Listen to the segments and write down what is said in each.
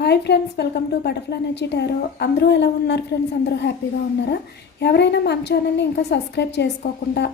Hi friends, welcome to butterfly energy tarot. అందరూ ఎలా ఉన్నారు ఫ్రెండ్స్? అందరూ హ్యాపీగా ఉన్నారా? ఎవరైనా మన ఛానల్ని ఇంకా సబ్స్క్రైబ్ చేసుకోకుండా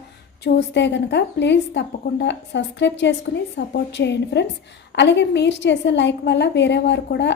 చూస్తే కనుక ప్లీజ్ తప్పకుండా సబ్స్క్రైబ్ చేసుకుని సపోర్ట్ చేయండి ఫ్రెండ్స్. అలాగే మీరు చేసే లైక్ వల్ల వేరే వారు కూడా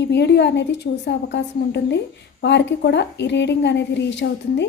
ఈ వీడియో అనేది చూసే అవకాశం ఉంటుంది. వారికి కూడా ఈ రీడింగ్ అనేది రీచ్ అవుతుంది.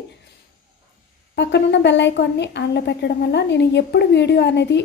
పక్కనున్న బెల్ ఐకాన్ని ఆన్లో పెట్టడం వల్ల నేను ఎప్పుడు వీడియో అనేది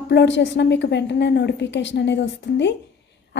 అప్లోడ్ చేసినా మీకు వెంటనే నోటిఫికేషన్ అనేది వస్తుంది.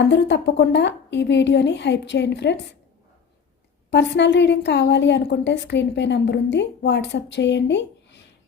అందరూ తప్పకుండా ఈ వీడియోని హైప్ చేయండి ఫ్రెండ్స్. పర్సనల్ రీడింగ్ కావాలి అనుకుంటే స్క్రీన్ పై నెంబర్ ఉంది, వాట్సాప్ చేయండి.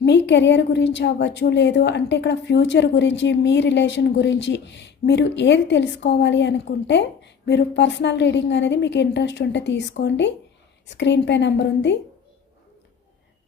మీ కెరియర్ గురించి అవ్వచ్చు, లేదు అంటే ఇక్కడ ఫ్యూచర్ గురించి, మీ రిలేషన్ గురించి మీరు ఏది తెలుసుకోవాలి అనుకుంటే మీరు పర్సనల్ రీడింగ్ అనేది మీకు ఇంట్రెస్ట్ ఉంటే తీసుకోండి. స్క్రీన్ పై నెంబర్ ఉంది.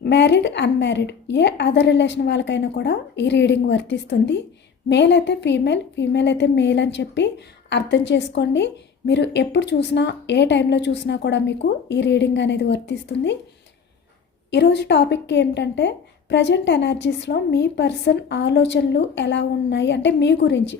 మ్యారీడ్, అన్మ్యారీడ్ ఏ అదర్ రిలేషన్ వాళ్ళకైనా కూడా ఈ రీడింగ్ వర్తిస్తుంది. మేల్ అయితే ఫీమేల్, ఫీమేల్ అయితే మేల్ అని చెప్పి అర్థం చేసుకోండి. మీరు ఎప్పుడు చూసినా, ఏ టైంలో చూసినా కూడా మీకు ఈ రీడింగ్ అనేది వర్తిస్తుంది. ఈరోజు టాపిక్ ఏమిటంటే ప్రజెంట్ ఎనర్జీస్లో మీ పర్సన్ ఆలోచనలు ఎలా ఉన్నాయి అంటే మీ గురించి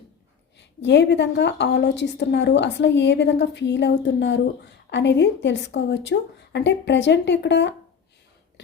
ఏ విధంగా ఆలోచిస్తున్నారు, అసలు ఏ విధంగా ఫీల్ అవుతున్నారు అనేది తెలుసుకోవచ్చు. అంటే ప్రజెంట్ ఇక్కడ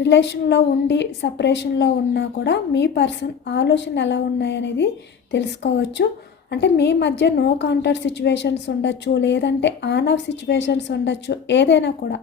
రిలేషన్లో ఉండి సపరేషన్లో ఉన్నా కూడా మీ పర్సన్ ఆలోచనలు ఎలా ఉన్నాయనేది తెలుసుకోవచ్చు. అంటే మీ మధ్య నో కాంటాక్ట్ సిచ్యువేషన్స్ ఉండొచ్చు, లేదంటే ఆన్ ఆఫ్ సిచ్యువేషన్స్ ఉండొచ్చు. ఏదైనా కూడా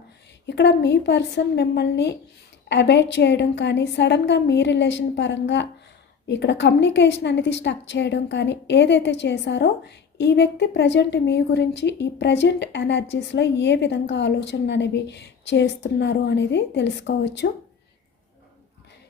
ఇక్కడ మీ పర్సన్ మిమ్మల్ని అవాయిడ్ చేయడం కానీ, సడన్గా మీ రిలేషన్ పరంగా ఇక్కడ కమ్యూనికేషన్ అనేది స్టక్ చేయడం కానీ ఏదైతే చేశారో ఈ వ్యక్తి ప్రజెంట్ మీ గురించి ఈ ప్రజెంట్ ఎనర్జీస్లో ఏ విధంగా ఆలోచనలు అనేవి చేస్తున్నారు అనేది తెలుసుకోవచ్చు.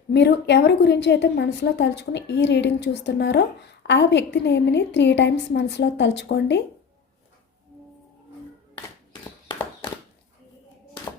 మీరు ఎవరి గురించి అయితే మనసులో తలుచుకుని ఈ రీడింగ్ చూస్తున్నారో ఆ వ్యక్తి నేమ్ని 3 టైమ్స్ మనసులో తలుచుకోండి.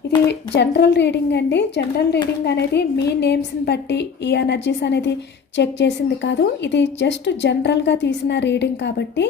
ఇది జనరల్ రీడింగ్ అండి. జనరల్ రీడింగ్ అనేది మీ నేమ్స్ని బట్టి ఈ ఎనర్జీస్ అనేది చెక్ చేసింది కాదు. ఇది జస్ట్ జనరల్గా తీసిన రీడింగ్ కాబట్టి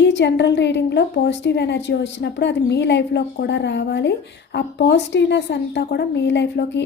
ఈ జనరల్ రీడింగ్లో పాజిటివ్ ఎనర్జీ వచ్చినప్పుడు అది మీ లైఫ్లోకి కూడా రావాలి. ఆ పాజిటివ్నెస్ అంతా కూడా మీ లైఫ్లోకి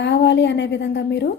రావాలి అనే విధంగా మీరు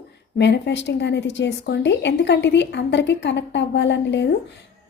మేనిఫెస్టింగ్ అనేది చేసుకోండి. ఎందుకంటే ఇది అందరికీ కనెక్ట్ అవ్వాలని లేదు,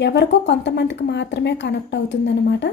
ఎవరికో కొంతమందికి మాత్రమే కనెక్ట్ అవుతుందన్నమాట.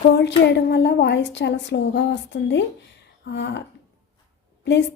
హోల్డ్ చేయడం వల్ల వాయిస్ చాలా స్లోగా వస్తుంది, ప్లీజ్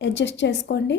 అడ్జస్ట్ చేసుకోండి.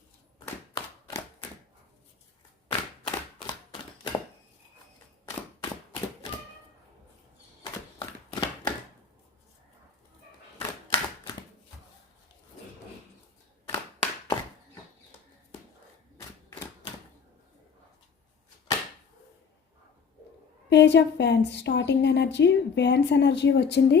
Page of wands, starting energy wands energy వచ్చింది.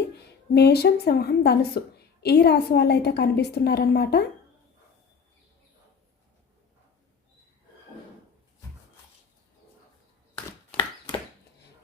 మేషం, సింహం, ధనుసు ఈ రాశి వాళ్ళు అయితే కనిపిస్తున్నారనమాట.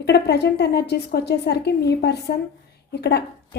ఇక్కడ ప్రజెంట్ ఎనర్జీస్కి వచ్చేసరికి మీ పర్సన్ ఇక్కడ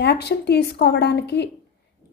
యాక్షన్ తీసుకోవడానికి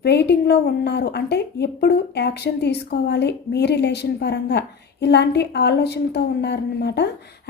వెయిటింగ్లో ఉన్నారు. అంటే ఎప్పుడు యాక్షన్ తీసుకోవాలి మీ రిలేషన్ పరంగా ఇలాంటి ఆలోచనతో ఉన్నారనమాట.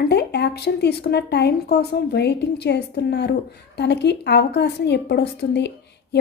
అంటే యాక్షన్ తీసుకున్న టైం కోసం వెయిటింగ్ చేస్తున్నారు. తనకి అవకాశం ఎప్పుడు వస్తుంది,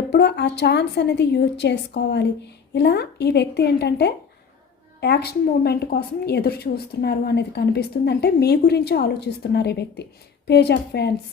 ఎప్పుడు ఆ ఛాన్స్ అనేది యూజ్ చేసుకోవాలి, ఇలా ఈ వ్యక్తి ఏంటంటే యాక్షన్ మూమెంట్ కోసం ఎదురు చూస్తున్నారు అనేది కనిపిస్తుంది. అంటే మీ గురించి ఆలోచిస్తున్నారు ఈ వ్యక్తి. Page of fans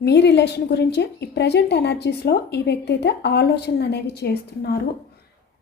me relation గురించి ఈ ప్రజెంట్ ఎనర్జీస్లో ఈ వ్యక్తి అయితే ఆలోచనలు అనేవి చేస్తున్నారు.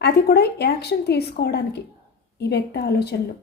అది కూడా యాక్షన్ తీసుకోవడానికి ఈ వ్యక్తి ఆలోచనలు.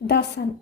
ద సన్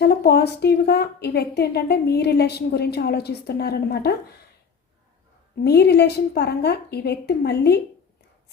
చాలా పాజిటివ్గా ఈ వ్యక్తి ఏంటంటే మీ రిలేషన్ గురించి ఆలోచిస్తున్నారనమాట. మీ రిలేషన్ పరంగా ఈ వ్యక్తి మళ్ళీ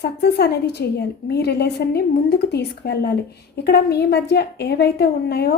సక్సెస్ అనేది చేయాలి, మీ రిలేషన్ని ముందుకు తీసుకువెళ్ళాలి. ఇక్కడ మీ మధ్య ఏవైతే ఉన్నాయో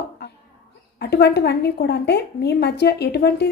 అటువంటివన్నీ కూడా అంటే మీ మధ్య ఎటువంటి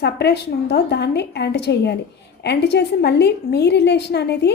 సపరేషన్ ఉందో దాన్ని ఎండ్ చేయాలి. ఎండ్ చేసి మళ్ళీ మీ రిలేషన్ అనేది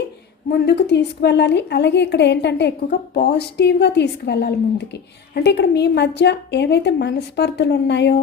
ముందుకు తీసుకువెళ్ళాలి. అలాగే ఇక్కడ ఏంటంటే ఎక్కువగా పాజిటివ్గా తీసుకువెళ్ళాలి ముందుకి. అంటే ఇక్కడ మీ మధ్య ఏవైతే మనస్పర్ధలు ఉన్నాయో,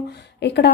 ఇక్కడ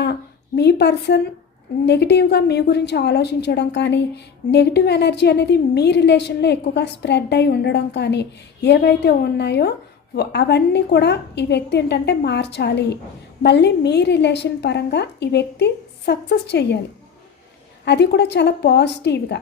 మీ పర్సన్ నెగిటివ్గా మీ గురించి ఆలోచించడం కానీ, నెగిటివ్ ఎనర్జీ అనేది మీ రిలేషన్లో ఎక్కువగా స్ప్రెడ్ అయి ఉండడం కానీ ఏవైతే ఉన్నాయో అవన్నీ కూడా ఈ వ్యక్తి ఏంటంటే మార్చాలి. మళ్ళీ మీ రిలేషన్ పరంగా ఈ వ్యక్తి సక్సెస్ చేయాలి, అది కూడా చాలా పాజిటివ్గా.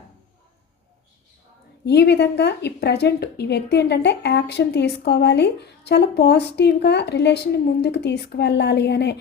ఈ విధంగా ఈ ప్రజెంట్ ఈ వ్యక్తి ఏంటంటే యాక్షన్ తీసుకోవాలి, చాలా పాజిటివ్గా రిలేషన్ని ముందుకు తీసుకువెళ్ళాలి అనే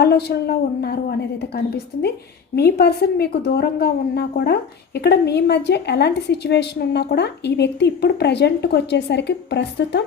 ఆలోచనలో ఉన్నారు అనేది అయితే కనిపిస్తుంది. మీ పర్సన్ మీకు దూరంగా ఉన్నా కూడా ఇక్కడ మీ మధ్య ఎలాంటి సిచ్యువేషన్ ఉన్నా కూడా ఈ వ్యక్తి ఇప్పుడు ప్రజెంట్కి వచ్చేసరికి ప్రస్తుతం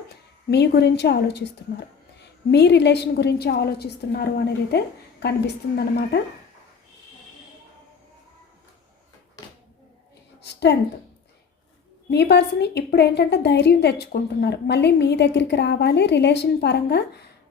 మీ గురించి ఆలోచిస్తున్నారు, మీ రిలేషన్ గురించి ఆలోచిస్తున్నారు అనేది అయితే కనిపిస్తుంది అన్నమాట. స్ట్రెంగ్త్, మీ పర్సన్ ఇప్పుడు ఏంటంటే ధైర్యం తెచ్చుకుంటున్నారు, మళ్ళీ మీ దగ్గరికి రావాలి, రిలేషన్ పరంగా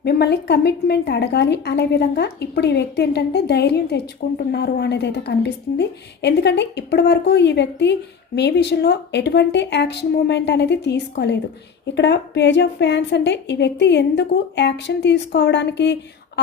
మిమ్మల్ని కమిట్మెంట్ అడగాలి అనే విధంగా ఇప్పుడు ఈ వ్యక్తి ఏంటంటే ధైర్యం తెచ్చుకుంటున్నారు అనేది అయితే కనిపిస్తుంది. ఎందుకంటే ఇప్పటి వరకు ఈ వ్యక్తి మీ విషయంలో ఎటువంటి యాక్షన్ మూమెంట్ అనేది తీసుకోలేదు. ఇక్కడ పేజ్ ఆఫ్ ఫ్యాన్స్ అంటే ఈ వ్యక్తి ఎందుకు యాక్షన్ తీసుకోవడానికి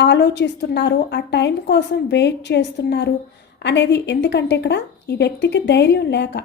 ఆలోచిస్తున్నారు, ఆ టైం కోసం వెయిట్ చేస్తున్నారు అనేది. ఎందుకంటే ఇక్కడ ఈ వ్యక్తికి ధైర్యం లేక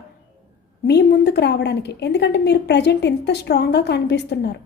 మీ ముందుకు రావడానికి, ఎందుకంటే మీరు ప్రజెంట్ ఎంత స్ట్రాంగ్గా కనిపిస్తున్నారు.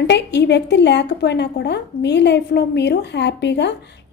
అంటే ఈ వ్యక్తి లేకపోయినా కూడా మీ లైఫ్లో మీరు హ్యాపీగా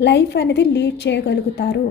లైఫ్ అనేది లీడ్ చేయగలుగుతారు.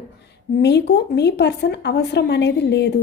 మీకు మీ పర్సన్ అవసరం అనేది లేదు,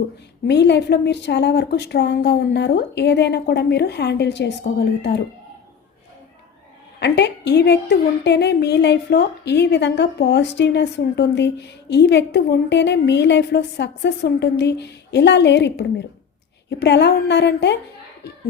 మీ లైఫ్లో మీరు చాలా వరకు స్ట్రాంగ్గా ఉన్నారు, ఏదైనా కూడా మీరు హ్యాండిల్ చేసుకోగలుగుతారు. అంటే ఈ వ్యక్తి ఉంటేనే మీ లైఫ్లో ఈ విధంగా పాజిటివ్నెస్ ఉంటుంది, ఈ వ్యక్తి ఉంటేనే మీ లైఫ్లో సక్సెస్ ఉంటుంది. ఇలా లేరు ఇప్పుడు మీరు. ఇప్పుడు ఎలా ఉన్నారంటే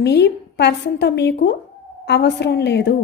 మీ పర్సన్తో మీకు అవసరం లేదు,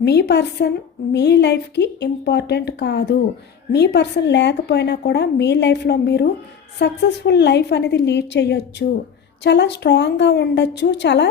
మీ పర్సన్ మీ లైఫ్కి ఇంపార్టెంట్ కాదు, మీ పర్సన్ లేకపోయినా కూడా మీ లైఫ్లో మీరు సక్సెస్ఫుల్ లైఫ్ అనేది లీడ్ చేయొచ్చు, చాలా స్ట్రాంగ్గా ఉండొచ్చు, చాలా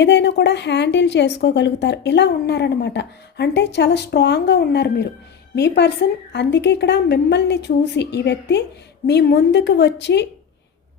ఏదైనా కూడా హ్యాండిల్ చేసుకోగలుగుతారు. ఇలా ఉన్నారనమాట. అంటే చాలా స్ట్రాంగ్గా ఉన్నారు మీరు, మీ పర్సన్. అందుకే ఇక్కడ మిమ్మల్ని చూసి ఈ వ్యక్తి మీ ముందుకు వచ్చి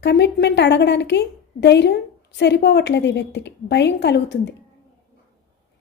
కమిట్మెంట్ అడగడానికి ధైర్యం సరిపోవట్లేదు, ఈ వ్యక్తికి భయం కలుగుతుంది.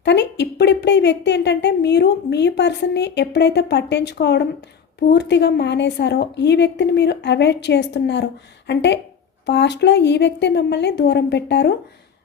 కానీ ఇప్పుడిప్పుడే ఈ వ్యక్తి ఏంటంటే మీరు మీ పర్సన్ని ఎప్పుడైతే పట్టించుకోవడం పూర్తిగా మానేశారో, ఈ వ్యక్తిని మీరు అవాయిడ్ చేస్తున్నారో, అంటే పాస్ట్లో ఈ వ్యక్తి మిమ్మల్ని దూరం పెట్టారు,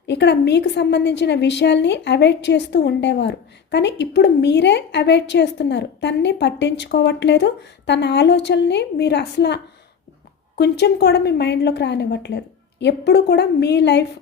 ఇక్కడ మీకు సంబంధించిన విషయాల్ని అవాయిడ్ చేస్తూ ఉండేవారు. కానీ ఇప్పుడు మీరే అవాయిడ్ చేస్తున్నారు, తన్ని పట్టించుకోవట్లేదు, తన ఆలోచనల్ని మీరు అసలు కొంచెం కూడా మీ మైండ్లోకి రానివ్వట్లేదు. ఎప్పుడు కూడా మీ లైఫ్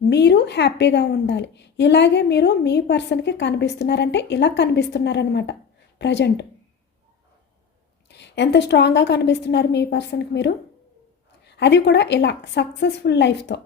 మీరు హ్యాపీగా ఉండాలి, ఇలాగే మీరు మీ పర్సన్కి కనిపిస్తున్నారంటే ఇలా కనిపిస్తున్నారనమాట. ప్రజెంట్ ఎంత స్ట్రాంగ్గా కనిపిస్తున్నారు మీ పర్సన్కి మీరు, అది కూడా ఇలా సక్సెస్ఫుల్ లైఫ్తో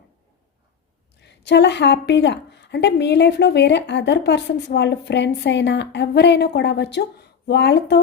చాలా హ్యాపీగా. అంటే మీ లైఫ్లో వేరే అదర్ పర్సన్స్, వాళ్ళు ఫ్రెండ్స్ అయినా ఎవరైనా కూడా అవ్వచ్చు, వాళ్ళతో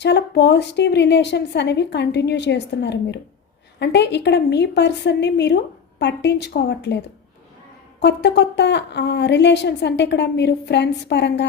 చాలా పాజిటివ్ రిలేషన్స్ అనేవి కంటిన్యూ చేస్తున్నారు మీరు. అంటే ఇక్కడ మీ పర్సన్ని మీరు పట్టించుకోవట్లేదు. కొత్త కొత్త రిలేషన్స్, అంటే ఇక్కడ మీరు ఫ్రెండ్స్ పరంగా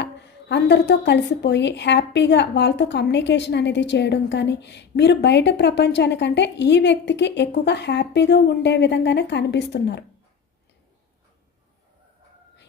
అందరితో కలిసిపోయి హ్యాపీగా వాళ్ళతో కమ్యూనికేషన్ అనేది చేయడం కానీ, మీరు బయట ప్రపంచానికంటే ఈ వ్యక్తికి ఎక్కువగా హ్యాపీగా ఉండే విధంగానే కనిపిస్తున్నారు,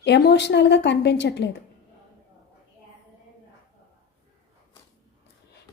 ఎమోషనల్గా కనిపించట్లేదు.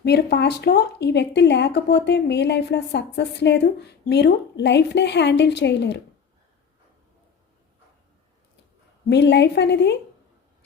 మీరు పాస్ట్లో ఈ వ్యక్తి లేకపోతే మీ లైఫ్లో సక్సెస్ లేదు, మీరు లైఫ్నే హ్యాండిల్ చేయలేరు, మీ లైఫ్ అనేది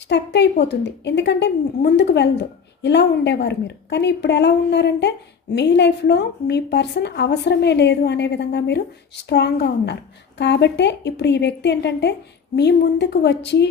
స్టక్ అయిపోతుంది, ఎందుకంటే ముందుకు వెళ్ళదు. ఇలా ఉండేవారు మీరు. కానీ ఇప్పుడు ఎలా ఉన్నారంటే మీ లైఫ్లో మీ పర్సన్ అవసరమే లేదు అనే విధంగా మీరు స్ట్రాంగ్గా ఉన్నారు. కాబట్టే ఇప్పుడు ఈ వ్యక్తి ఏంటంటే మీ ముందుకు వచ్చి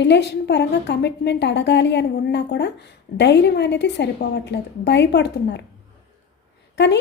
రిలేషన్ పరంగా కమిట్మెంట్ అడగాలి అని ఉన్నా కూడా ధైర్యం అనేది సరిపోవట్లేదు, భయపడుతున్నారు. కానీ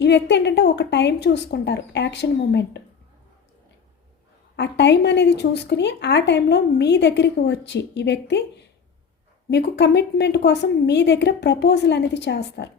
ఈ వ్యక్తి ఏంటంటే ఒక టైం చూసుకుంటారు, యాక్షన్ మూమెంట్, ఆ టైం అనేది చూసుకుని ఆ టైంలో మీ దగ్గరికి వచ్చి ఈ వ్యక్తి మీకు కమిట్మెంట్ కోసం మీ దగ్గర ప్రపోజల్ అనేది చేస్తారు.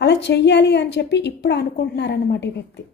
అలా చెయ్యాలి అని చెప్పి ఇప్పుడు అనుకుంటున్నారన్నమాట ఈ వ్యక్తి.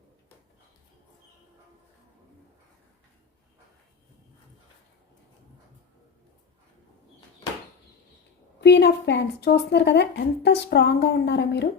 క్వీన్ ఆఫ్ ఫ్యాన్స్ చూస్తున్నారు కదా, ఎంత స్ట్రాంగ్గా ఉన్నారో మీరు.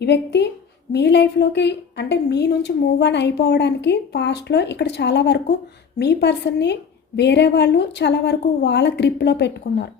ఈ వ్యక్తి మీ లైఫ్లోకి అంటే మీ నుంచి మూవ్ ఆన్ అయిపోవడానికి పాస్ట్లో ఇక్కడ చాలా వరకు మీ పర్సన్ని వేరే వాళ్ళు చాలా వరకు వాళ్ళ గ్రిప్లో పెట్టుకున్నారు.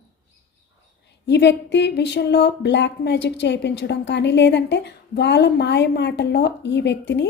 ఈ వ్యక్తి విషయంలో బ్లాక్ మ్యాజిక్ చేయించడం కానీ, లేదంటే వాళ్ళ మాయ మాటల్లో ఈ వ్యక్తిని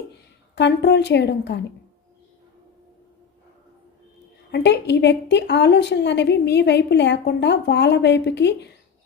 కంట్రోల్ చేయడం కానీ, అంటే ఈ వ్యక్తి ఆలోచనలు అనేవి మీ వైపు లేకుండా వాళ్ళ వైపుకి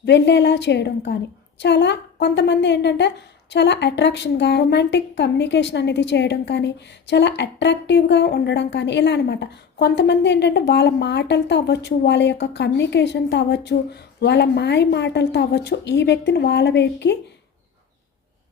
వెళ్ళేలా చేయడం కానీ, చాలా కొంతమంది ఏంటంటే చాలా అట్రాక్షన్గా రొమాంటిక్ కమ్యూనికేషన్ అనేది చేయడం కానీ, చాలా అట్రాక్టివ్గా ఉండడం కానీ ఇలా అనమాట. కొంతమంది ఏంటంటే వాళ్ళ మాటలతో అవ్వచ్చు, వాళ్ళ యొక్క కమ్యూనికేషన్తో అవ్వచ్చు, వాళ్ళ మాయ మాటలతో అవ్వచ్చు, ఈ వ్యక్తిని వాళ్ళ వైపుకి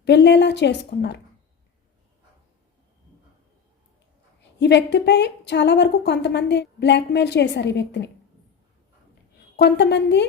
వెళ్ళేలా చేసుకున్నారు. ఈ వ్యక్తిపై చాలా వరకు కొంతమంది బ్లాక్మెయిల్ చేశారు ఈ వ్యక్తిని. కొంతమంది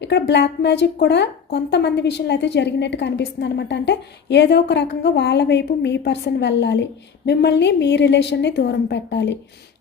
ఇక్కడ బ్లాక్ మ్యాజిక్ కూడా కొంతమంది విషయంలో అయితే జరిగినట్టు కనిపిస్తుంది అనమాట. అంటే ఏదో ఒక రకంగా వాళ్ళ వైపు మీ పర్సన్ వెళ్ళాలి, మిమ్మల్ని మీ రిలేషన్ని దూరం పెట్టాలి,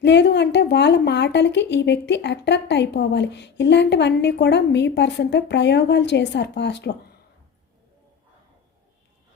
లేదు అంటే వాళ్ళ మాటలకి ఈ వ్యక్తి అట్రాక్ట్ అయిపోవాలి. ఇలాంటివన్నీ కూడా మీ పర్సన్పై ప్రయోగాలు చేశారు పాస్ట్లో.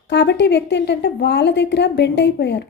కాబట్టి ఈ వ్యక్తి ఏంటంటే వాళ్ళ దగ్గర బెండ్ అయిపోయారు.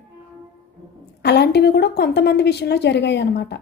అలాంటివి కూడా కొంతమంది విషయంలో జరిగాయి అన్నమాట.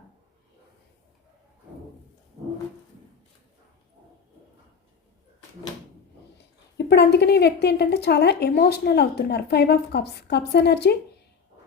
ఇప్పుడు అందుకని ఈ వ్యక్తి ఏంటంటే చాలా ఎమోషనల్ అవుతున్నారు. 5 ఆఫ్ కప్స్, కప్స్ ఎనర్జీ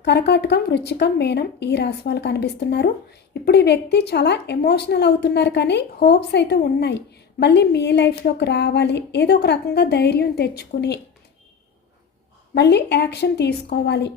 కర్కాటకం, వృశ్చికం, మీనం ఈ రాశి వాళ్ళు కనిపిస్తున్నారు. ఇప్పుడు ఈ వ్యక్తి చాలా ఎమోషనల్ అవుతున్నారు, కానీ హోప్స్ అయితే ఉన్నాయి. మళ్ళీ మీ లైఫ్లోకి రావాలి, ఏదో ఒక రకంగా ధైర్యం తెచ్చుకుని మళ్ళీ యాక్షన్ తీసుకోవాలి,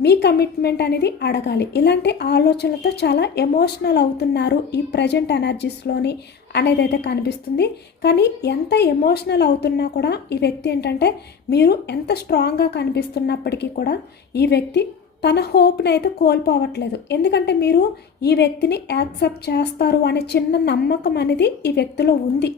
మీ కమిట్మెంట్ అనేది అడగాలి. ఇలాంటి ఆలోచనలతో చాలా ఎమోషనల్ అవుతున్నారు ఈ ప్రజెంట్ ఎనర్జీస్లోని అనేది అయితే కనిపిస్తుంది. కానీ ఎంత ఎమోషనల్ అవుతున్నా కూడా ఈ వ్యక్తి ఏంటంటే మీరు ఎంత స్ట్రాంగ్గా కనిపిస్తున్నప్పటికీ కూడా ఈ వ్యక్తి తన హోప్ని అయితే కోల్పోవట్లేదు. ఎందుకంటే మీరు ఈ వ్యక్తిని యాక్సెప్ట్ చేస్తారు అనే చిన్న నమ్మకం అనేది ఈ వ్యక్తిలో ఉంది.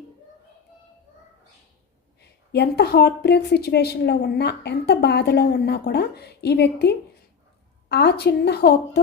ఎంత హార్ట్ బ్రేక్ సిచ్యువేషన్లో ఉన్నా, ఎంత బాధలో ఉన్నా కూడా ఈ వ్యక్తి ఆ చిన్న హోప్తో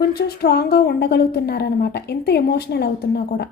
కొంచెం స్ట్రాంగ్గా ఉండగలుగుతున్నారనమాట, ఎంత ఎమోషనల్ అవుతున్నా కూడా.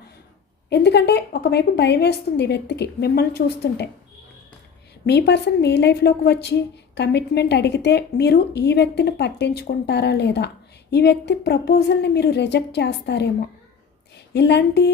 ఎందుకంటే ఒకవైపు భయం వేస్తుంది ఈ వ్యక్తికి మిమ్మల్ని చూస్తుంటే. మీ పర్సన్ మీ లైఫ్లోకి వచ్చి కమిట్మెంట్ అడిగితే మీరు ఈ వ్యక్తిని పట్టించుకుంటారా లేదా, ఈ వ్యక్తి ప్రపోజల్ని మీరు రిజెక్ట్ చేస్తారేమో, ఇలాంటి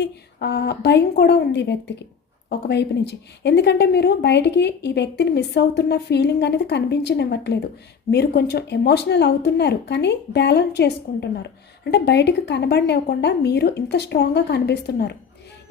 భయం కూడా ఉంది ఈ వ్యక్తికి ఒకవైపు నుంచి. ఎందుకంటే మీరు బయటికి ఈ వ్యక్తిని మిస్ అవుతున్న ఫీలింగ్ అనేది కనిపించనివ్వట్లేదు. మీరు కొంచెం ఎమోషనల్ అవుతున్నారు, కానీ బ్యాలెన్స్ చేసుకుంటున్నారు. అంటే బయటికి కనబడనివ్వకుండా మీరు ఇంత స్ట్రాంగ్గా కనిపిస్తున్నారు.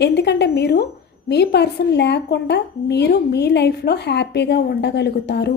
ఎందుకంటే మీరు మీ పర్సన్ లేకుండా మీరు మీ లైఫ్లో హ్యాపీగా ఉండగలుగుతారు,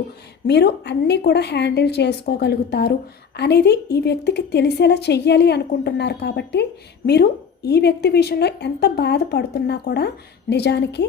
మీరు అన్నీ కూడా హ్యాండిల్ చేసుకోగలుగుతారు అనేది ఈ వ్యక్తికి తెలిసేలా చెయ్యాలి అనుకుంటున్నారు. కాబట్టి మీరు ఈ వ్యక్తి విషయంలో ఎంత బాధపడుతున్నా కూడా నిజానికి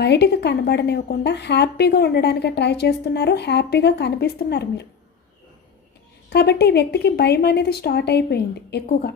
బయటికి కనబడనివ్వకుండా హ్యాపీగా ఉండడానికి ట్రై చేస్తున్నారు, హ్యాపీగా కనిపిస్తున్నారు మీరు. కాబట్టి ఈ వ్యక్తికి భయం అనేది స్టార్ట్ అయిపోయింది ఎక్కువగా.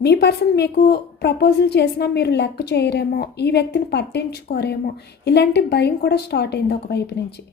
మీ పర్సన్ మీకు ప్రపోజల్ చేసినా మీరు లెక్క చేయరేమో, ఈ వ్యక్తిని పట్టించుకోరేమో, ఇలాంటి భయం కూడా స్టార్ట్ అయింది ఒకవైపు నుంచి.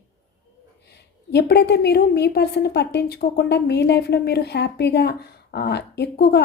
ఎప్పుడైతే మీరు మీ పర్సన్ పట్టించుకోకుండా మీ లైఫ్లో మీరు హ్యాపీగా ఎక్కువగా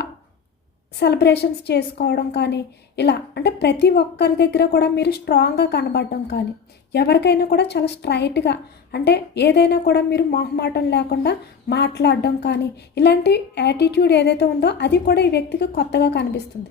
సెలబ్రేషన్స్ చేసుకోవడం కానీ, ఇలా అంటే ప్రతి ఒక్కరి దగ్గర కూడా మీరు స్ట్రాంగ్గా కనబడడం కానీ, ఎవరికైనా కూడా చాలా స్ట్రైట్గా అంటే ఏదైనా కూడా మీరు మొహమాటం లేకుండా మాట్లాడడం కానీ, ఇలాంటి యాటిట్యూడ్ ఏదైతే ఉందో అది కూడా ఈ వ్యక్తికి కొత్తగా కనిపిస్తుంది.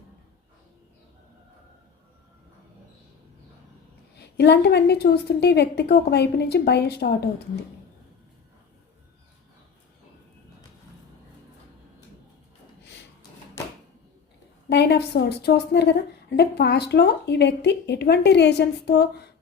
ఇలాంటివన్నీ చూస్తుంటే ఈ వ్యక్తికి ఒకవైపు నుంచి భయం స్టార్ట్ అవుతుంది. నైన్ ఆఫ్ సోర్డ్స్ చూస్తున్నారు కదా. అంటే పాస్ట్లో ఈ వ్యక్తి ఎటువంటి రీజన్స్తో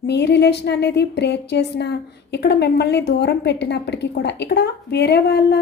మీ రిలేషన్ అనేది బ్రేక్ చేసినా, ఇక్కడ మిమ్మల్ని దూరం పెట్టినప్పటికీ కూడా ఇక్కడ వేరే వాళ్ళ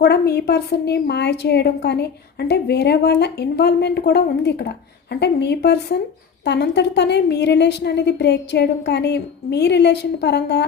కూడా మీ పర్సన్ని మాయ చేయడం కానీ, అంటే వేరే వాళ్ళ ఇన్వాల్వ్మెంట్ కూడా ఉంది ఇక్కడ. అంటే మీ పర్సన్ తనంతట తనే మీ రిలేషన్ అనేది బ్రేక్ చేయడం కానీ, మీ రిలేషన్ పరంగా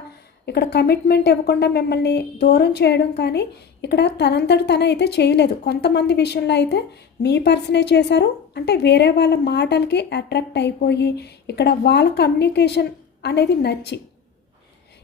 ఇక్కడ కమిట్మెంట్ ఇవ్వకుండా మిమ్మల్ని దూరం చేయడం కానీ ఇక్కడ తనంతట తన అయితే చేయలేదు. కొంతమంది విషయంలో అయితే మీ పర్సనే చేశారు. అంటే వేరే వాళ్ళ మాటలకి అట్రాక్ట్ అయిపోయి ఇక్కడ వాళ్ళ కమ్యూనికేషన్ అనేది నచ్చి,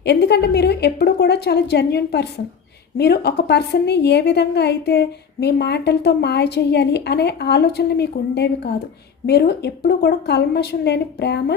ఎందుకంటే మీరు ఎప్పుడు కూడా చాలా జెన్యూన్ పర్సన్. మీరు ఒక పర్సన్ని ఏ విధంగా అయితే మీ మాటలతో మాయ చేయాలి అనే ఆలోచనలు మీకు ఉండేవి కాదు. మీరు ఎప్పుడు కూడా కల్మషం లేని ప్రేమ,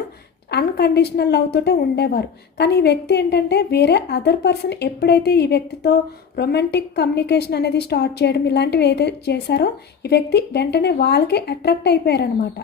అన్కండిషనల్ లవ్ తోటే ఉండేవారు. కానీ ఈ వ్యక్తి ఏంటంటే వేరే అదర్ పర్సన్ ఎప్పుడైతే ఈ వ్యక్తితో రొమాంటిక్ కమ్యూనికేషన్ అనేది స్టార్ట్ చేయడం ఇలాంటివి ఏదైతే చేశారో ఈ వ్యక్తి వెంటనే వాళ్ళకి అట్రాక్ట్ అయిపోయారనమాట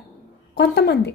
కొంతమంది.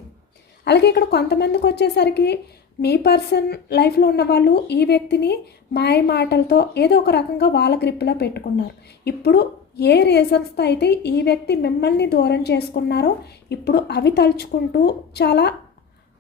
అలాగే ఇక్కడ కొంతమందికి వచ్చేసరికి మీ పర్సన్ లైఫ్లో ఉన్న వాళ్ళు ఈ వ్యక్తిని మాయ మాటలతో ఏదో ఒక రకంగా వాళ్ళ గ్రిప్లో పెట్టుకున్నారు. ఇప్పుడు ఏ రీజన్స్తో అయితే ఈ వ్యక్తి మిమ్మల్ని దూరం చేసుకున్నారో ఇప్పుడు అవి తలుచుకుంటూ చాలా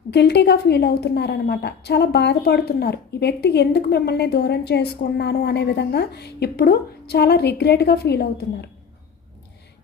గిల్టీగా ఫీల్ అవుతున్నారనమాట. చాలా బాధపడుతున్నారు. ఈ వ్యక్తి ఎందుకు మిమ్మల్ని దూరం చేసుకున్నాను అనే విధంగా ఇప్పుడు చాలా రిగ్రెట్గా ఫీల్ అవుతున్నారు.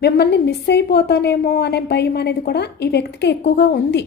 మిమ్మల్ని మిస్ అయిపోతానేమో అనే భయం అనేది కూడా ఈ వ్యక్తికి ఎక్కువగా ఉంది.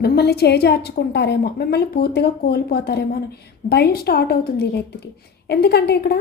మిమ్మల్ని చేజార్చుకుంటారేమో, మిమ్మల్ని పూర్తిగా కోల్పోతారేమో అని భయం స్టార్ట్ అవుతుంది ఈ వ్యక్తికి. ఎందుకంటే ఇక్కడ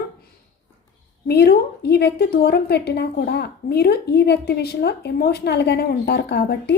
మీరు ఈ వ్యక్తి దూరం పెట్టినా కూడా మీరు ఈ వ్యక్తి విషయంలో ఎమోషనల్గానే ఉంటారు కాబట్టి,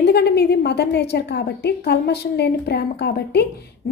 ఎందుకంటే మీది మదర్ నేచర్ కాబట్టి, కల్మషం లేని ప్రేమ కాబట్టి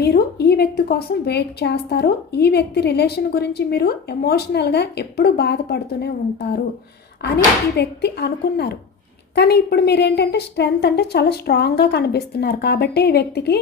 మీరు ఈ వ్యక్తి కోసం వెయిట్ చేస్తారు. ఈ వ్యక్తి రిలేషన్ గురించి మీరు ఎమోషనల్గా ఎప్పుడు బాధపడుతూనే ఉంటారు అని ఈ వ్యక్తి అనుకున్నారు. కానీ ఇప్పుడు మీరేంటంటే స్ట్రెంగ్త్ అంటే చాలా స్ట్రాంగ్గా కనిపిస్తున్నారు కాబట్టి ఈ వ్యక్తికి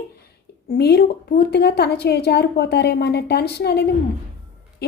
మీరు పూర్తిగా తన చేజారిపోతారేమో అనే టెన్షన్ అనేది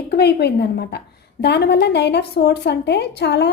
ఎక్కువైపోయిందనమాట. దానివల్ల 9 ఆఫ్ సోర్డ్స్ అంటే చాలా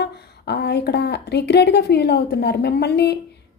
ఇక్కడ రిగ్రెట్గా ఫీల్ అవుతున్నారు. మిమ్మల్ని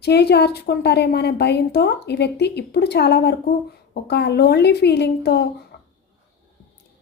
చేజార్చుకుంటారేమో అనే భయంతో ఈ వ్యక్తి ఇప్పుడు చాలా వరకు ఒక లోన్లీ ఫీలింగ్తో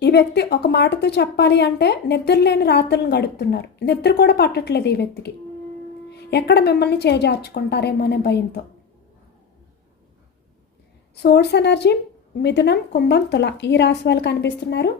ఈ వ్యక్తి ఒక మాటతో చెప్పాలి అంటే నిద్రలేని రాత్రులను గడుపుతున్నారు. నిద్ర కూడా పట్టట్లేదు ఈ వ్యక్తికి. ఎక్కడ మిమ్మల్ని చేజార్చుకుంటారేమో అనే భయంతో. సోర్స్ ఎనర్జీ మిథునం, కుంభం, తుల ఈ రాశి వాళ్ళు కనిపిస్తున్నారు.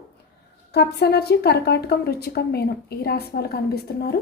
కప్స్ ఎనర్జీ కర్కాటకం, వృశ్చికం, మీనం ఈ రాశి వాళ్ళు కనిపిస్తున్నారు.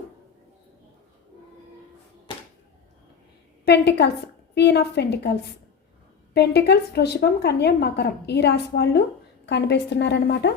Pentacles, queen of pentacles, pentacles వృషభం, కన్య, మకరం ఈ రాశి వాళ్ళు కనిపిస్తున్నారనమాట.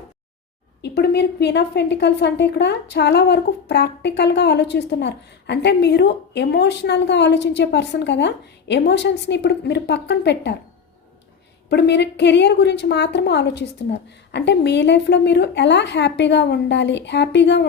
ఇప్పుడు మీరు క్వీన్ ఆఫ్ పెంటికల్స్ అంటే ఇక్కడ చాలా వరకు ప్రాక్టికల్గా ఆలోచిస్తున్నారు. అంటే మీరు ఎమోషనల్గా ఆలోచించే పర్సన్ కదా, ఎమోషన్స్ని ఇప్పుడు మీరు పక్కన పెట్టారు. ఇప్పుడు మీరు కెరియర్ గురించి మాత్రం ఆలోచిస్తున్నారు. అంటే మీ లైఫ్లో మీరు ఎలా హ్యాపీగా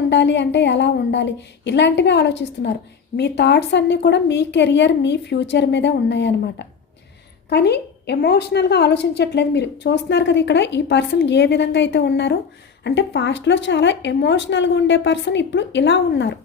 ఉండాలి అంటే ఎలా ఉండాలి ఇలాంటివి ఆలోచిస్తున్నారు. మీ థాట్స్ అన్నీ కూడా మీ కెరియర్, మీ ఫ్యూచర్ మీద ఉన్నాయన్నమాట. కానీ ఎమోషనల్గా ఆలోచించట్లేదు. మీరు చూస్తున్నారు కదా ఇక్కడ ఈ పర్సన్ ఏ విధంగా అయితే ఉన్నారో, అంటే పాస్ట్లో చాలా ఎమోషనల్గా ఉండే పర్సన్ ఇప్పుడు ఇలా ఉన్నారు.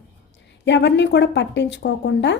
ఎవరిని కూడా పట్టించుకోకుండా,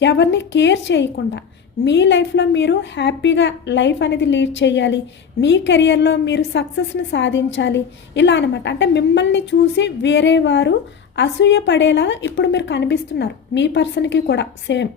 ఎవరిని కేర్ చేయకుండా మీ లైఫ్లో మీరు హ్యాపీగా లైఫ్ అనేది లీడ్ చేయాలి, మీ కెరియర్లో మీరు సక్సెస్ని సాధించాలి ఇలా అనమాట. అంటే మిమ్మల్ని చూసి వేరే వారు అసూయ పడేలా ఇప్పుడు మీరు కనిపిస్తున్నారు. మీ పర్సన్కి కూడా సేమ్.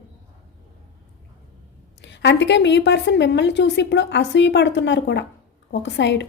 అందుకే మీ పర్సన్ మిమ్మల్ని చూసి ఇప్పుడు అసూయ పడుతున్నారు కూడా. ఒక సైడ్,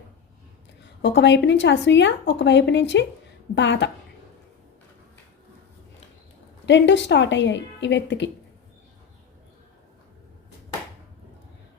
ఒకవైపు నుంచి అసూయ, ఒకవైపు నుంచి బాధ, రెండు స్టార్ట్ అయ్యాయి ఈ వ్యక్తికి.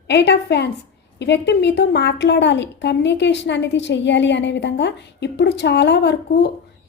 8 ఆఫ్ ఫ్యాన్స్, ఈ వ్యక్తి మీతో మాట్లాడాలి, కమ్యూనికేషన్ అనేది చెయ్యాలి అనే విధంగా ఇప్పుడు చాలా వరకు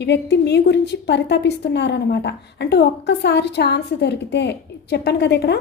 ఈ వ్యక్తి మీ గురించి పరితపిస్తున్నారనమాట. అంటే ఒక్కసారి ఛాన్స్ దొరికితే, చెప్పాను కదా ఇక్కడ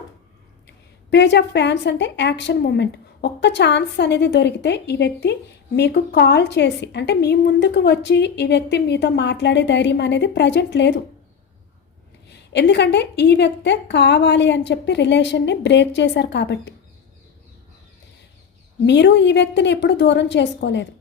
పేజ్ ఆఫ్ ఫ్యాన్స్ అంటే యాక్షన్ మూమెంట్, ఒక్క ఛాన్స్ అనేది దొరికితే ఈ వ్యక్తి మీకు కాల్ చేసి, అంటే మీ ముందుకు వచ్చి ఈ వ్యక్తి మీతో మాట్లాడే ధైర్యం అనేది ప్రజెంట్ లేదు. ఎందుకంటే ఈ వ్యక్తే కావాలి అని చెప్పి రిలేషన్ని బ్రేక్ చేశారు కాబట్టి. మీరు ఈ వ్యక్తిని ఎప్పుడు దూరం చేసుకోలేదు.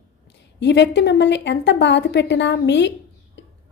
ఈ వ్యక్తి మిమ్మల్ని ఎంత బాధ పెట్టినా మీ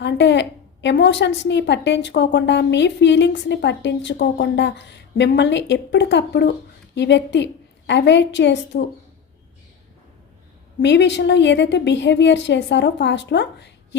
అంటే ఎమోషన్స్ని పట్టించుకోకుండా, మీ ఫీలింగ్స్ని పట్టించుకోకుండా మిమ్మల్ని ఎప్పటికప్పుడు ఈ వ్యక్తి అవాయిడ్ చేస్తూ మీ విషయంలో ఏదైతే బిహేవియర్ చేశారో పాస్ట్లో,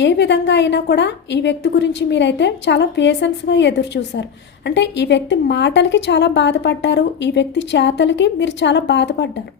ఏ విధంగా అయినా కూడా ఈ వ్యక్తి గురించి మీరైతే చాలా పేషెన్స్గా ఎదురు చూశారు. అంటే ఈ వ్యక్తి మాటలకి చాలా బాధపడ్డారు, ఈ వ్యక్తి చేతలకి మీరు చాలా బాధపడ్డారు.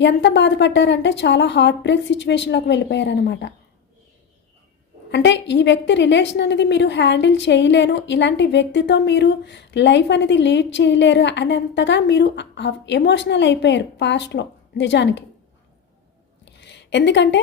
ఎంత బాధపడ్డారంటే చాలా హార్ట్ బ్రేక్ సిచ్యువేషన్లోకి వెళ్ళిపోయారనమాట. అంటే ఈ వ్యక్తి రిలేషన్ అనేది మీరు హ్యాండిల్ చేయలేను, ఇలాంటి వ్యక్తితో మీరు లైఫ్ అనేది లీడ్ చేయలేరు అనేంతగా మీరు ఎమోషనల్ అయిపోయారు పాస్ట్లో నిజానికి. ఎందుకంటే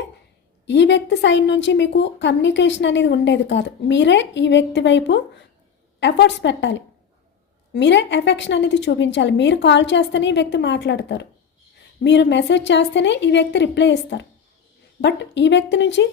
ఈ వ్యక్తి సైడ్ నుంచి మీకు కమ్యూనికేషన్ అనేది ఉండేది కాదు. మీరే ఈ వ్యక్తి వైపు ఎఫర్ట్స్ పెట్టాలి, మీరే ఎఫెక్షన్ అనేది చూపించాలి. మీరు కాల్ చేస్తేనే ఈ వ్యక్తి మాట్లాడతారు, మీరు మెసేజ్ చేస్తేనే ఈ వ్యక్తి రిప్లై ఇస్తారు. బట్ ఈ వ్యక్తి నుంచి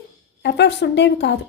ఎఫర్ట్స్ ఉండేవి కాదు.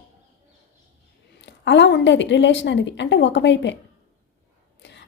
అలా ఉండేది రిలేషన్ అనేది, అంటే ఒకవైపే.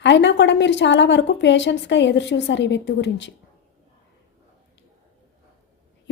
అయినా కూడా మీరు చాలా వరకు పేషెన్స్గా ఎదురు చూసారు ఈ వ్యక్తి గురించి.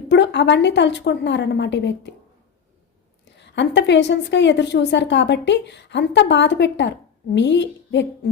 ఇప్పుడు అవన్నీ తలుచుకుంటున్నారన్నమాట ఈ వ్యక్తి. అంత పేషెన్స్గా ఎదురు చూశారు కాబట్టి అంత బాధ పెట్టారు.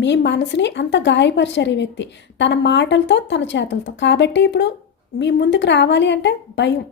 మీ మనసుని అంత గాయపరిచారు ఈ వ్యక్తి తన మాటలతో తన చేతలతో. కాబట్టి ఇప్పుడు మీ ముందుకు రావాలి అంటే భయం.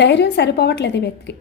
ధైర్యం సరిపోవట్లేదు ఈ వ్యక్తికి.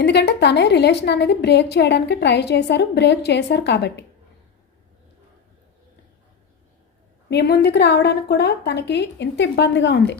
ఎందుకంటే తనే రిలేషన్ అనేది బ్రేక్ చేయడానికి ట్రై చేశారు, బ్రేక్ చేశారు కాబట్టి మీ ముందుకు రావడానికి కూడా తనకి ఇంత ఇబ్బందిగా ఉంది.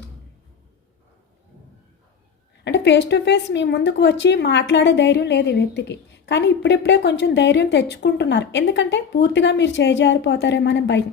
అంటే ఫేస్ టు ఫేస్ మీ ముందుకు వచ్చి మాట్లాడే ధైర్యం లేదు ఈ వ్యక్తికి. కానీ ఇప్పుడిప్పుడే కొంచెం ధైర్యం తెచ్చుకుంటున్నారు. ఎందుకంటే పూర్తిగా మీరు చేజారిపోతారేమో అనే భయం.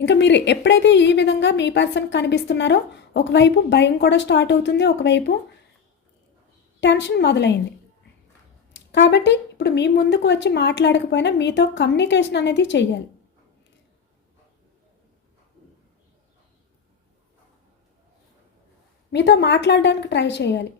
ఇంకా మీరు ఎప్పుడైతే ఈ విధంగా మీ పర్సన్ కనిపిస్తున్నారో ఒకవైపు భయం కూడా స్టార్ట్ అవుతుంది, ఒకవైపు టెన్షన్ మొదలైంది. కాబట్టి ఇప్పుడు మీ ముందుకు వచ్చి మాట్లాడకపోయినా మీతో కమ్యూనికేషన్ అనేది చెయ్యాలి. మీతో మాట్లాడడానికి ట్రై చేయాలి.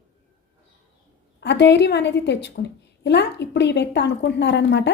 ఆ ధైర్యం అనేది తెచ్చుకుని ఇలా ఇప్పుడు ఈ వ్యక్తి అనుకుంటున్నారనమాట.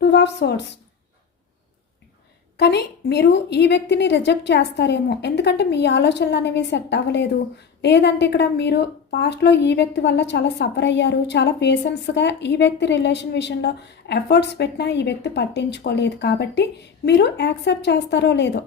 2 ఆఫ్ సోర్డ్స్. కానీ మీరు ఈ వ్యక్తిని రిజెక్ట్ చేస్తారేమో, ఎందుకంటే మీ ఆలోచనలు అనేవి సెట్ అవ్వలేదు. లేదంటే ఇక్కడ మీరు పాస్ట్లో ఈ వ్యక్తి వల్ల చాలా సఫర్ అయ్యారు, చాలా పేషెన్స్గా ఈ వ్యక్తి రిలేషన్ విషయంలో ఎఫర్ట్స్ పెట్టినా ఈ వ్యక్తి పట్టించుకోలేదు. కాబట్టి మీరు యాక్సెప్ట్ చేస్తారో లేదో.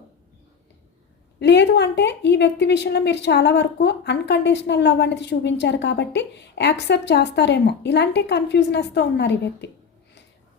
లేదు అంటే ఈ వ్యక్తి విషయంలో మీరు చాలా వరకు అన్కండిషనల్ లవ్ అనేది చూపించారు కాబట్టి యాక్సెప్ట్ చేస్తారేమో. ఇలాంటి కన్ఫ్యూజనెస్తో ఉన్నారు ఈ వ్యక్తి.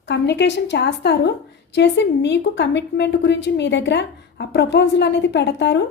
కమ్యూనికేషన్ చేస్తారు, చేసి మీకు కమిట్మెంట్ గురించి మీ దగ్గర ఆ ప్రపోజల్ అనేది పెడతారు.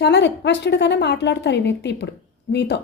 చాలా రిక్వెస్టెడ్గానే మాట్లాడతారు ఈ వ్యక్తి ఇప్పుడు మీతో.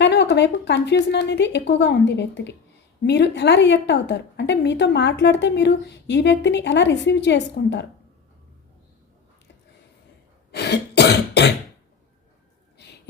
కానీ ఒకవైపు కన్ఫ్యూజన్ అనేది ఎక్కువగా ఉంది ఈ వ్యక్తికి. మీరు ఎలా రియాక్ట్ అవుతారు అంటే మీతో మాట్లాడితే మీరు ఈ వ్యక్తిని ఎలా రిసీవ్ చేసుకుంటారు.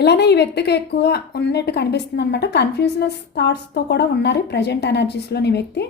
ఇలానే ఈ వ్యక్తికి ఎక్కువ ఉన్నట్టు కనిపిస్తుంది అనమాట. కన్ఫ్యూజనస్ థాట్స్తో కూడా ఉన్నారు ప్రజెంట్ ఎనర్జీస్లోని వ్యక్తి.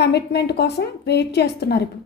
కమిట్మెంట్ కోసం వెయిట్ చేస్తున్నారు ఇప్పుడు.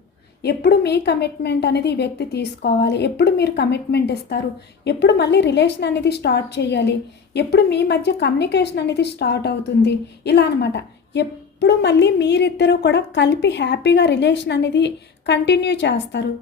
ఎప్పుడు మీ కమిట్మెంట్ అనేది ఈ వ్యక్తి తీసుకోవాలి, ఎప్పుడు మీరు కమిట్మెంట్ ఇస్తారు, ఎప్పుడు మళ్ళీ రిలేషన్ అనేది స్టార్ట్ చేయాలి, ఎప్పుడు మీ మధ్య కమ్యూనికేషన్ అనేది స్టార్ట్ అవుతుంది, ఇలా అనమాట. ఎప్పుడు మళ్ళీ మీరిద్దరూ కూడా కలిపి హ్యాపీగా రిలేషన్ అనేది కంటిన్యూ చేస్తారు.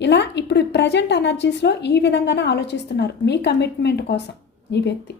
ఇలా ఇప్పుడు ప్రజెంట్ ఎనర్జీస్లో ఈ విధంగానే ఆలోచిస్తున్నారు మీ కమిట్మెంట్ కోసం ఈ వ్యక్తి.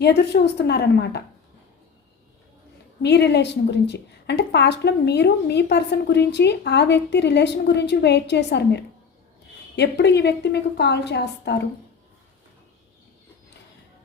ఎదురు చూస్తున్నారనమాట మీ రిలేషన్ గురించి. అంటే పాస్ట్లో మీరు మీ పర్సన్ గురించి ఆ వ్యక్తి రిలేషన్ గురించి వెయిట్ చేశారు మీరు. ఎప్పుడు ఈ వ్యక్తి మీకు కాల్ చేస్తారు,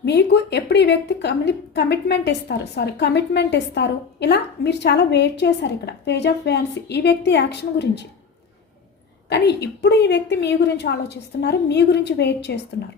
మీకు ఎప్పుడు ఈ వ్యక్తి కమిట్మెంట్ ఇస్తారు, ఇలా మీరు చాలా వెయిట్ చేశారు ఇక్కడ. పేజ్ ఆఫ్ వ్యాన్స్ ఈ వ్యక్తి యాక్షన్ గురించి. కానీ ఇప్పుడు ఈ వ్యక్తి మీ గురించి ఆలోచిస్తున్నారు, మీ గురించి వెయిట్ చేస్తున్నారు.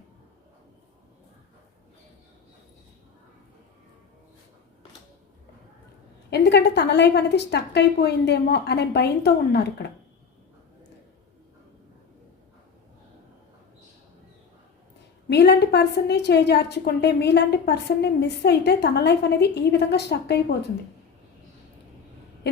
ఎందుకంటే తన లైఫ్ అనేది స్టక్ అయిపోయిందేమో అనే భయంతో ఉన్నారు ఇక్కడ. మీలాంటి పర్సన్ని చేజార్చుకుంటే, మీలాంటి పర్సన్ని మిస్ అయితే తన లైఫ్ అనేది ఈ విధంగా స్టక్ అయిపోతుంది.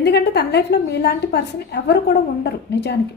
ఎందుకంటే తన లైఫ్లో మీలాంటి పర్సన్ ఎవరు కూడా ఉండరు నిజానికి.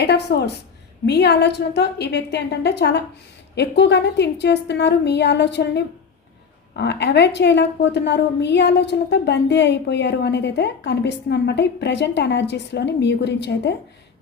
Eight of swords. మీ ఆలోచనలతో ఈ వ్యక్తి ఏంటంటే చాలా ఎక్కువగానే థింక్ చేస్తున్నారు. మీ ఆలోచనల్ని అవాయిడ్ చేయలేకపోతున్నారు. మీ ఆలోచనలతో బందీ అయిపోయారు అనేది అయితే కనిపిస్తుంది అనమాట. ఈ ప్రజెంట్ ఎనర్జీస్లోని మీ గురించి అయితే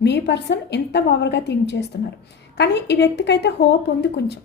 మీ పర్సన్ ఎంత ఓవర్గా థింక్ చేస్తున్నారు. కానీ ఈ వ్యక్తికి అయితే హోప్ ఉంది కొంచెం.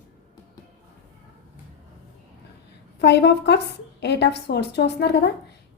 5 ఆఫ్ కప్స్, 8 ఆఫ్ సోర్స్ చూస్తున్నారు కదా.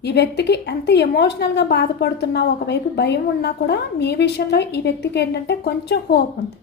ఈ వ్యక్తికి ఎంత ఎమోషనల్గా బాధపడుతున్నా, ఒకవైపు భయం ఉన్నా కూడా మీ విషయంలో ఈ వ్యక్తికి ఏంటంటే కొంచెం హోప్ ఉంది.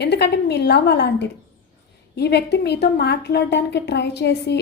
ఎందుకంటే మీ లవ్ అలాంటిది. ఈ వ్యక్తి మీతో మాట్లాడడానికి ట్రై చేసి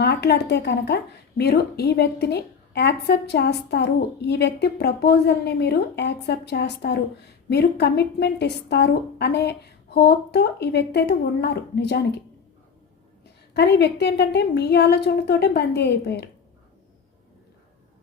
మాట్లాడితే కనుక మీరు ఈ వ్యక్తిని యాక్సెప్ట్ చేస్తారు, ఈ వ్యక్తి ప్రపోజల్ని మీరు యాక్సెప్ట్ చేస్తారు, మీరు కమిట్మెంట్ ఇస్తారు అనే హోప్తో ఈ వ్యక్తి అయితే ఉన్నారు నిజానికి. కానీ ఈ వ్యక్తి ఏంటంటే మీ ఆలోచనలతోటే బందీ అయిపోయారు.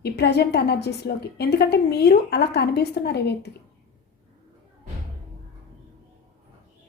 ఈ ప్రజెంట్ ఎనర్జీస్లోకి. ఎందుకంటే మీరు అలా కనిపిస్తున్నారు ఈ వ్యక్తికి.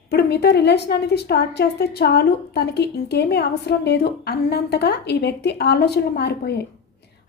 ఇప్పుడు మీతో రిలేషన్ అనేది స్టార్ట్ చేస్తే చాలు, తనకి ఇంకేమీ అవసరం లేదు అన్నంతగా ఈ వ్యక్తి ఆలోచనలు మారిపోయాయి.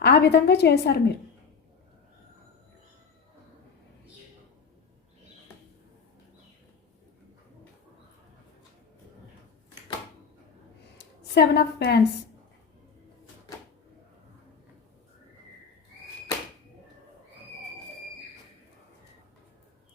ఆ విధంగా చేశారు మీరు. Seven of wands.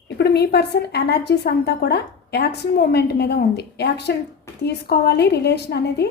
ఇప్పుడు మీ పర్సన్ ఎనర్జీస్ అంతా కూడా యాక్షన్ మూమెంట్ మీద ఉంది. యాక్షన్ తీసుకోవాలి, రిలేషన్ అనేది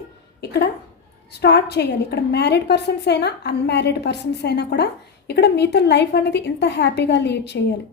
ఇక్కడ స్టార్ట్ చేయాలి. ఇక్కడ మ్యారీడ్ పర్సన్స్ అయినా అన్మ్యారీడ్ పర్సన్స్ అయినా కూడా ఇక్కడ మీతో లైఫ్ అనేది ఇంత హ్యాపీగా లీడ్ చేయాలి.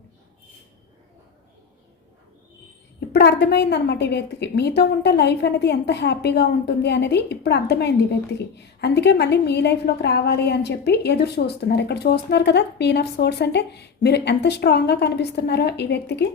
ఇప్పుడు అర్థమైందనమాట ఈ వ్యక్తికి, మీతో ఉంటే లైఫ్ అనేది ఎంత హ్యాపీగా ఉంటుంది అనేది ఇప్పుడు అర్థమైంది ఈ వ్యక్తికి. అందుకే మళ్ళీ మీ లైఫ్లోకి రావాలి అని చెప్పి ఎదురు చూస్తున్నారు. ఇక్కడ చూస్తున్నారు కదా, క్వీన్ ఆఫ్ సోర్స్ అంటే మీరు ఎంత స్ట్రాంగ్గా కనిపిస్తున్నారో ఈ వ్యక్తికి.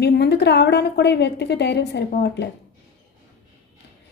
మీ ముందుకు రావడానికి కూడా ఈ వ్యక్తికి ధైర్యం సరిపోవట్లేదు.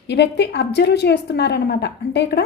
ఈ వ్యక్తి అబ్జర్వ్ చేస్తున్నారనమాట. అంటే ఇక్కడ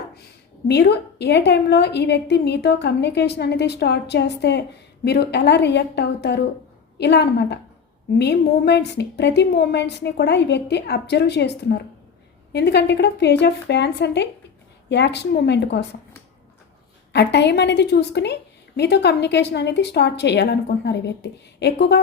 మీరు ఏ టైంలో ఈ వ్యక్తి మీతో కమ్యూనికేషన్ అనేది స్టార్ట్ చేస్తే మీరు ఎలా రియాక్ట్ అవుతారు, ఇలా అనమాట. మీ మూమెంట్స్ని, ప్రతి మూమెంట్స్ని కూడా ఈ వ్యక్తి అబ్జర్వ్ చేస్తున్నారు. ఎందుకంటే ఇక్కడ పేజ్ ఆఫ్ ఫ్యాన్స్ అంటే యాక్షన్ మూమెంట్ కోసం ఆ టైం అనేది చూసుకుని మీతో కమ్యూనికేషన్ అనేది స్టార్ట్ చేయాలనుకుంటున్నారు ఈ వ్యక్తి. ఎక్కువగా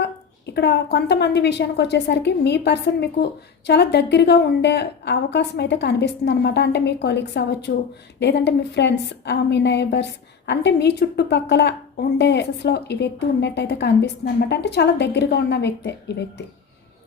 ఇక్కడ కొంతమంది విషయానికి వచ్చేసరికి మీ పర్సన్ మీకు చాలా దగ్గరగా ఉండే అవకాశం అయితే కనిపిస్తుంది అనమాట. అంటే మీ కొలీగ్స్ అవ్వచ్చు, లేదంటే మీ ఫ్రెండ్స్, మీ నైబర్స్, అంటే మీ చుట్టుపక్కల ఉండే ప్లేసెస్లో ఈ వ్యక్తి ఉన్నట్టయితే కనిపిస్తుంది అనమాట. అంటే చాలా దగ్గరగా ఉన్న వ్యక్తే ఈ వ్యక్తి,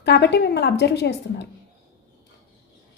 కాబట్టి మిమ్మల్ని అబ్జర్వ్ చేస్తున్నారు.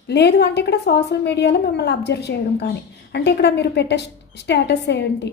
లేదు అంటే ఇక్కడ సోషల్ మీడియాలో మిమ్మల్ని అబ్జర్వ్ చేయడం కానీ, అంటే ఇక్కడ మీరు పెట్టే స్టేటస్ ఏంటి,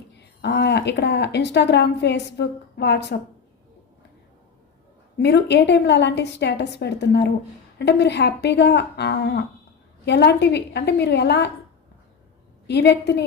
ఇక్కడ ఇన్స్టాగ్రామ్, ఫేస్బుక్, వాట్సాప్, మీరు ఏ టైంలో అలాంటి స్టేటస్ పెడుతున్నారు, అంటే మీరు హ్యాపీగా ఎలాంటివి, అంటే మీరు ఎలా ఈ వ్యక్తిని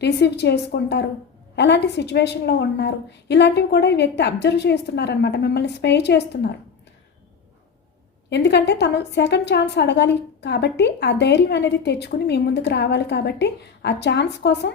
రిసీవ్ చేసుకుంటారు, ఎలాంటి సిచ్యువేషన్లో ఉన్నారు, ఇలాంటివి కూడా ఈ వ్యక్తి అబ్జర్వ్ చేస్తున్నారనమాట. మిమ్మల్ని స్పై చేస్తున్నారు. ఎందుకంటే తను సెకండ్ ఛాన్స్ అడగాలి కాబట్టి, ఆ ధైర్యం అనేది తెచ్చుకుని మీ ముందుకు రావాలి కాబట్టి, ఆ ఛాన్స్ కోసం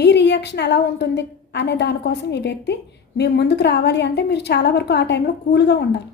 మీ రియాక్షన్ ఎలా ఉంటుంది అనే దానికోసం ఈ వ్యక్తి మీ ముందుకు రావాలి. అంటే మీరు చాలా వరకు ఆ టైంలో కూల్గా ఉండాలి.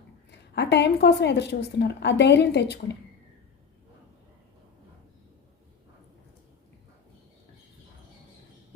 ఆ టైం కోసం ఎదురు చూస్తున్నారు, ఆ ధైర్యం తెచ్చుకుని.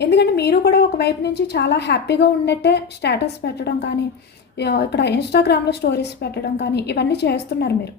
ఎందుకంటే మీరు కూడా ఒకవైపు నుంచి చాలా హ్యాపీగా ఉన్నట్టే స్టేటస్ పెట్టడం కానీ, ఇక్కడ ఇన్స్టాగ్రామ్లో స్టోరీస్ పెట్టడం కానీ ఇవన్నీ చేస్తున్నారు మీరు.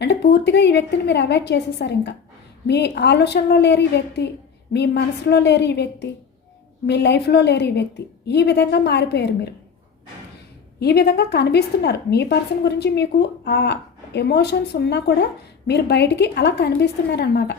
అంటే పూర్తిగా ఈ వ్యక్తిని మీరు అవాయిడ్ చేసేసారు. ఇంకా మీ ఆలోచనలో లేరు ఈ వ్యక్తి, మీ మనసులో లేరు ఈ వ్యక్తి, మీ లైఫ్లో లేరు ఈ వ్యక్తి. ఈ విధంగా మారిపోయారు మీరు. ఈ విధంగా కనిపిస్తున్నారు. మీ పర్సన్ గురించి మీకు ఆ ఎమోషన్స్ ఉన్నా కూడా మీరు బయటికి అలా కనిపిస్తున్నారనమాట.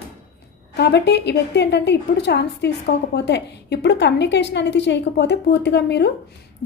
కాబట్టి ఈ వ్యక్తి ఏంటంటే ఇప్పుడు ఛాన్స్ తీసుకోకపోతే, ఇప్పుడు కమ్యూనికేషన్ అనేది చేయకపోతే పూర్తిగా మీరు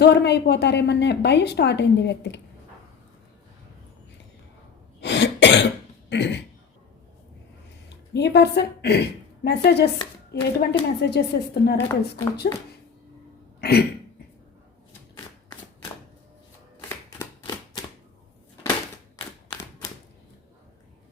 దూరం అయిపోతారేమనే భయం స్టార్ట్ అయింది ఈ వ్యక్తికి. మీ పర్సన్ మెసేజెస్, ఎటువంటి మెసేజెస్ ఇస్తున్నారో తెలుసుకోవచ్చు.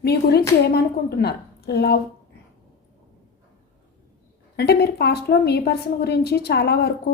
మీ గురించి ఏమనుకుంటున్నారు? లవ్ అంటే మీరు పాస్ట్లో మీ పర్సన్ గురించి చాలా వరకు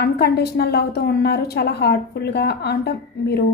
అన్కండిషనల్ లవ్తో ఉన్నారు, చాలా హార్ట్ఫుల్గా. అంటే మీరు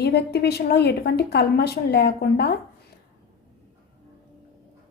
ఈ వ్యక్తి విషయంలో ఎటువంటి కల్మషం లేకుండా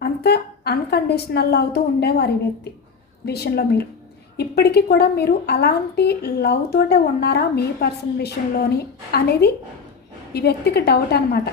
అంత అన్కండిషనల్ లవ్తో ఉండేవారు ఈ వ్యక్తి విషయంలో. మీరు ఇప్పటికీ కూడా మీరు అలాంటి లవ్ తోటే ఉన్నారా మీ పర్సన్ విషయంలోని అనేది ఈ వ్యక్తికి డౌట్ అనమాట.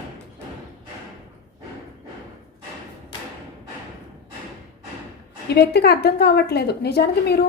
ఈ వ్యక్తికి అర్థం కావట్లేదు. నిజానికి మీరు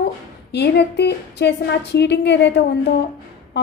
ఏ వ్యక్తి చేసిన చీటింగ్ ఏదైతే ఉందో,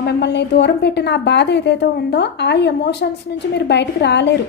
మిమ్మల్ని దూరం పెట్టిన ఆ బాధ ఏదైతే ఉందో, ఆ ఎమోషన్స్ నుంచి మీరు బయటికి రాలేరు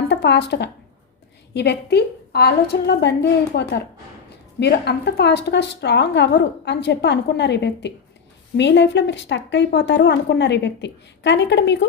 అంత ఫాస్ట్గా. ఈ వ్యక్తి ఆలోచనలో బందీ అయిపోతారు. మీరు అంత ఫాస్ట్గా స్ట్రాంగ్ అవ్వరు అని చెప్పి అనుకున్నారు ఈ వ్యక్తి. మీ లైఫ్లో మీరు స్టక్ అయిపోతారు అనుకున్నారు ఈ వ్యక్తి. కానీ ఇక్కడ మీకు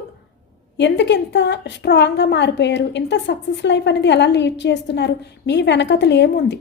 ఎందుకు ఇంత స్ట్రాంగ్గా మారిపోయారు, ఇంత సక్సెస్ లైఫ్ అనేది ఎలా లీడ్ చేస్తున్నారు, మీ వెనకతలు ఏముంది,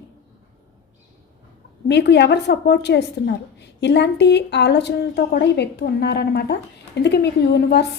మీకు ఎవరు సపోర్ట్ చేస్తున్నారు, ఇలాంటి ఆలోచనలతో కూడా ఈ వ్యక్తి ఉన్నారనమాట. ఎందుకు మీకు యూనివర్స్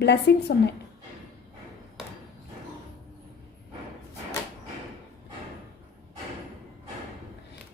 బ్లెస్సింగ్స్ ఉన్నాయి.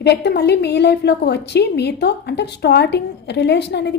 ఈ వ్యక్తి మళ్ళీ మీ లైఫ్లోకి వచ్చి మీతో అంటే స్టార్టింగ్ రిలేషన్ అనేది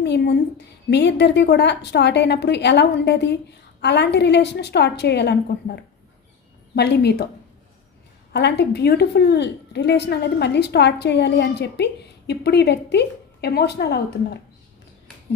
మీ ఇద్దరిది కూడా స్టార్ట్ అయినప్పుడు ఎలా ఉండేది అలాంటి రిలేషన్ స్టార్ట్ చేయాలనుకుంటున్నారు మళ్ళీ మీతో. అలాంటి బ్యూటిఫుల్ రిలేషన్ అనేది మళ్ళీ స్టార్ట్ చేయాలి అని చెప్పి ఇప్పుడు ఈ వ్యక్తి ఎమోషనల్ అవుతున్నారు.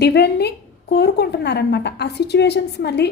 డివైన్ని కోరుకుంటున్నారనమాట ఆ సిచ్యువేషన్స్ మళ్ళీ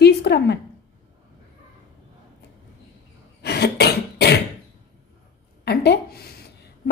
తీసుకురమ్మని. అంటే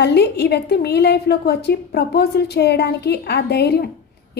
మళ్ళీ ఈ వ్యక్తి మీ లైఫ్లోకి వచ్చి ప్రపోజల్ చేయడానికి ఆ ధైర్యం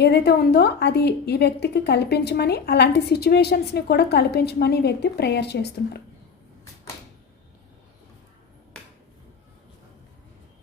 ఏదైతే ఉందో అది ఈ వ్యక్తికి కల్పించమని, అలాంటి సిచ్యువేషన్స్ని కూడా కల్పించమని ఈ వ్యక్తి ప్రేయర్ చేస్తున్నారు.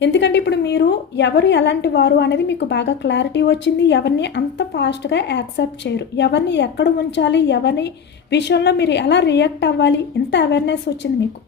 ఎందుకంటే ఇప్పుడు మీరు ఎవరు ఎలాంటి వారు అనేది మీకు బాగా క్లారిటీ వచ్చింది. ఎవరిని అంత ఫాస్ట్గా యాక్సెప్ట్ చేయరు, ఎవరిని ఎక్కడ ఉంచాలి, ఎవరిని విషయంలో మీరు ఎలా రియాక్ట్ అవ్వాలి, ఇంత అవేర్నెస్ వచ్చింది మీకు.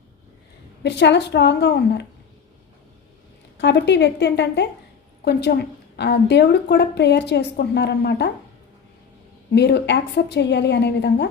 మీరు చాలా స్ట్రాంగ్గా ఉన్నారు. కాబట్టి ఈ వ్యక్తి ఏంటంటే కొంచెం దేవుడికి కూడా ప్రేయర్ చేసుకుంటున్నారనమాట, మీరు యాక్సెప్ట్ చేయాలి అనే విధంగా.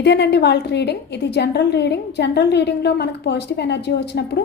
ఇదేనండి వాళ్ళ రీడింగ్. ఇది జనరల్ రీడింగ్. జనరల్ రీడింగ్లో మనకు పాజిటివ్ ఎనర్జీ వచ్చినప్పుడు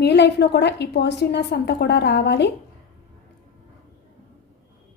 మీ లైఫ్లో కూడా ఈ పాజిటివ్నెస్ అంతా కూడా రావాలి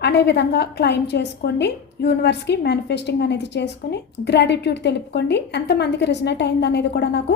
అనే విధంగా క్లైమ్ చేసుకోండి. యూనివర్స్కి మేనిఫెస్టింగ్ అనేది చేసుకుని గ్రాటిట్యూడ్ తెలుపుకోండి. ఎంతమందికి రిజనేట్ అయింది అనేది కూడా నాకు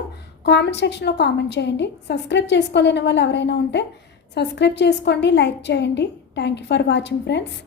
కామెంట్ సెక్షన్లో కామెంట్ చేయండి. సబ్స్క్రైబ్ చేసుకోలేని వాళ్ళు ఎవరైనా ఉంటే సబ్స్క్రైబ్ చేసుకోండి, లైక్ చేయండి. Thank you for watching friends.